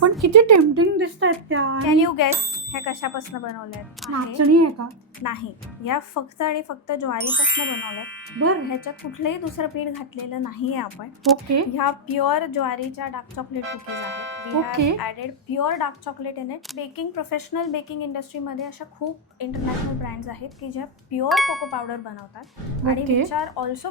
पण किती टेम्पटिंग दिसतायत त्या. कॅन यू गेस ह्या कशापासून बनवल्यात? नाचणी आहे का? नाही, या फक्त आणि फक्त ज्वारीपासून बनवल्यात. बरं. ह्याच्यात कुठलंही दुसरं पीठ घातलेलं नाहीये आपण. ओके. ह्या प्युअर ज्वारीच्या डार्क चॉकलेट कुकीज आहेत. We okay. Have added pure dark chocolate in it. Professional baking इंडस्ट्रीमध्ये अशा खूप इंटरनॅशनल ब्रँड्स आहेत की ज्या प्युअर कोको पावडर बनवतात आणि okay. Which are also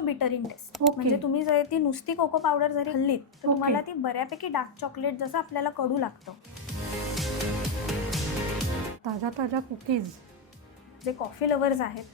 bitter in taste. Okay. म्हणजे तुम्ही जर ती नुसती कोको पावडर जरी खाल्लीत तर ओके. तुम्हाला ती बऱ्यापैकी डार्क चॉकलेट जसं आपल्याला कडू लागतं. ताजा ताजा कुकीज. जे कॉफी लवर्स आहेत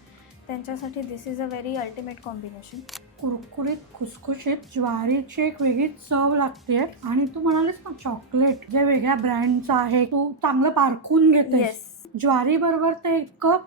त्यांच्यासाठी दिस is a very ultimate combination. कुरकुरीत खुसखुशीत ज्वारीची एक वेगळी चव लागते आणि तू म्हणालीस ना चॉकलेट जे वेगळ्या ब्रँडचं आहे तू चांगलं पारखून घेते. येस, ज्वारी बरोबर ते इतकं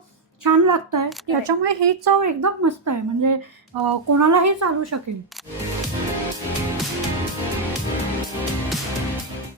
छान लागतंय त्याच्यामुळे ही चव एकदम मस्त आहे म्हणजे कोणालाही चालू शकेल.